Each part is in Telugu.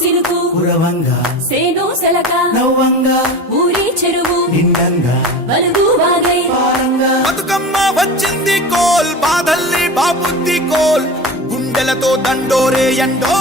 సినుకు కురవంగా సేను సెలక నవ్వంగా ఊరి చెరువు నిండంగా బలుగు వాగై పారంగా బతుకమ్మ వచ్చింది కోల్ బాధల్లి బాబుద్ది కోల్ గుండెలతో దండోరే ఎండో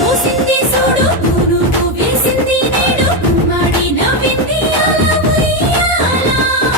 పూసింది చూడు పూనుకు వేసింది నేడు కుమ్మాడి నవ్వింది అల ఉయ్యాల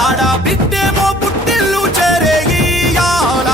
ఆడ బిడ్డేమో పుట్టిల్లు చేరేగియాల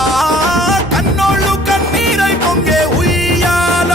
కన్నోళ్ళు కన్నీరై పొంగే ఉయ్యాల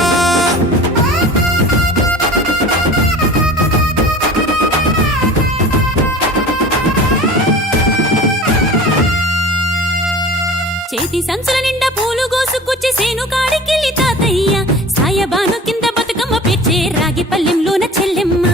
చేతి సంచుల నిండా పూలు గోసుకొచ్చి సేను కాడికెళ్ళి తాతయ్య సాయబాను కింద బతుకమ్మ పేర్చే రాగి పల్లెంలోన చెల్లెమ్మ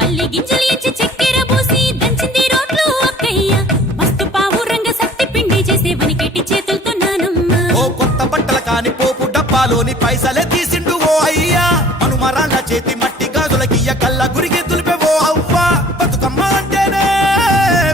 పల్లె గింజలు ఎంచి చక్కెర పోసి దంచింది రోడ్లు అక్కయ్య మస్తు పావు రంగ సత్తి పిండి చేసే వనికెట్టి చేతులతో నానమ్మ ఓ కొత్త బట్టల కాని పోపు డబ్బాలోని పైసలే తీసిండు ఓ అయ్యా మనుమరాళ్ళ చేతి మట్టి గాజులకియ్య కళ్ళ గురిగి తులిపే ఓ అవ్వ బతుకమ్మ అంటేనే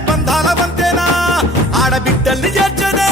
బంధాల వంతేనా ఆడబిడ్డల్ని చేర్చనే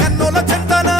కన్నుల చెంతనా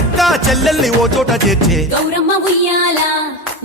అక్క చెల్లెల్ని ఓ చోట చేర్చే గౌరమ్మ ఉయ్యాల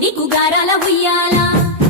నీకు గారాల ఉయ్యాల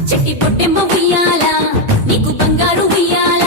చెట్టి పొట్టెమ్మ ఉయ్యాల నీకు బంగారు ఉయ్యాల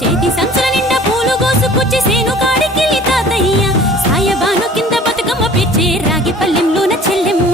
చేతి సంచుల నిండా పూలు గోసుకొచ్చి సేను కాడికెళ్ళి తాతయ్య సాయబాను కింద బతుకమ్మ పేర్చే రాగి పల్లెంలోన చెల్లెమ్మ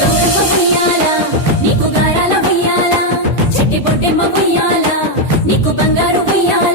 గౌరమ్మ ఉయ్యాల నీకు గారాల ఉయ్యాల చెట్టి పొట్టెమ్మ ఉయ్యాల నీకు బంగారు ఉయ్యాల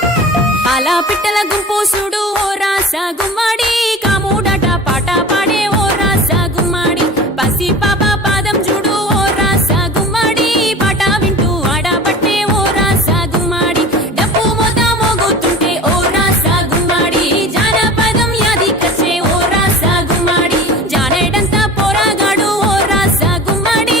అలా పిట్టల గుంపు చూడు ఓ రాస గుమ్మాడి కాముడట పాట పాడే ఓ రాస గుమ్మాడి పసి పాప పాదం చూడు ఓ రాస గుమ్మాడి పాట వింటూ ఆడబట్టే ఓ రాస గుమ్మాడి డప్పు మోత మోగుతుంటే ఓ రాస గుమ్మాడి జానపదం యాది కచ్చే ఓ రాస గుమ్మాడి జానేడంతా పోరాగాడు ఓ రాస గుమ్మాడి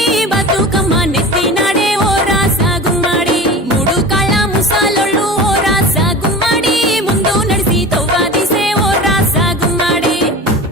బతుకమ్మ నెత్తినాడే ఓ రాస గుమ్మాడి మూడు కాళ్ళ ముసాలోళ్ళు ఓ రాస గుమ్మాడి ముందు నడిసి తవ్వాదిసే ఓ రాస గుమ్మాడి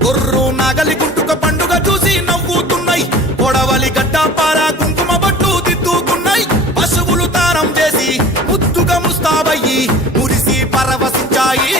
గొర్రు నాగలి గుంటుక పండుగ చూసి నవ్వుతున్నాయి పొడవలి గడ్డ పార కుంకుమ బట్టు దిద్దుకున్నాయి పశువులు తారం చేసి ముద్దుగా ముస్తాబయ్యి మురిసి పరవశించాయి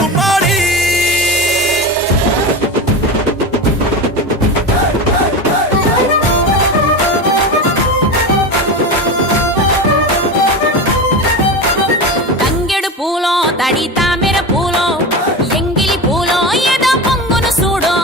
గుమ్మాడి తంగెడు పూలో తడి తామెర పూలో ఎంగిలి పూలో ఎద పొంగును చూడో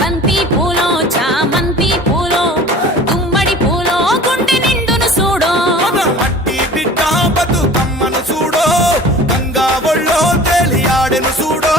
బంతి పూలో చామంతి పూలో గుమ్మడి పూలో గుండె నిండును చూడో మన మట్టి బిడ్డ బతుకమ్మను చూడో గంగా ఒళ్ళో తేలియాడెను చూడో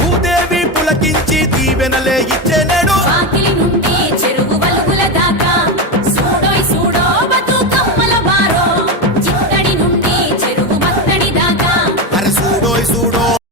భూదేవి పులకించి దీవెనలే ఇచ్చెనే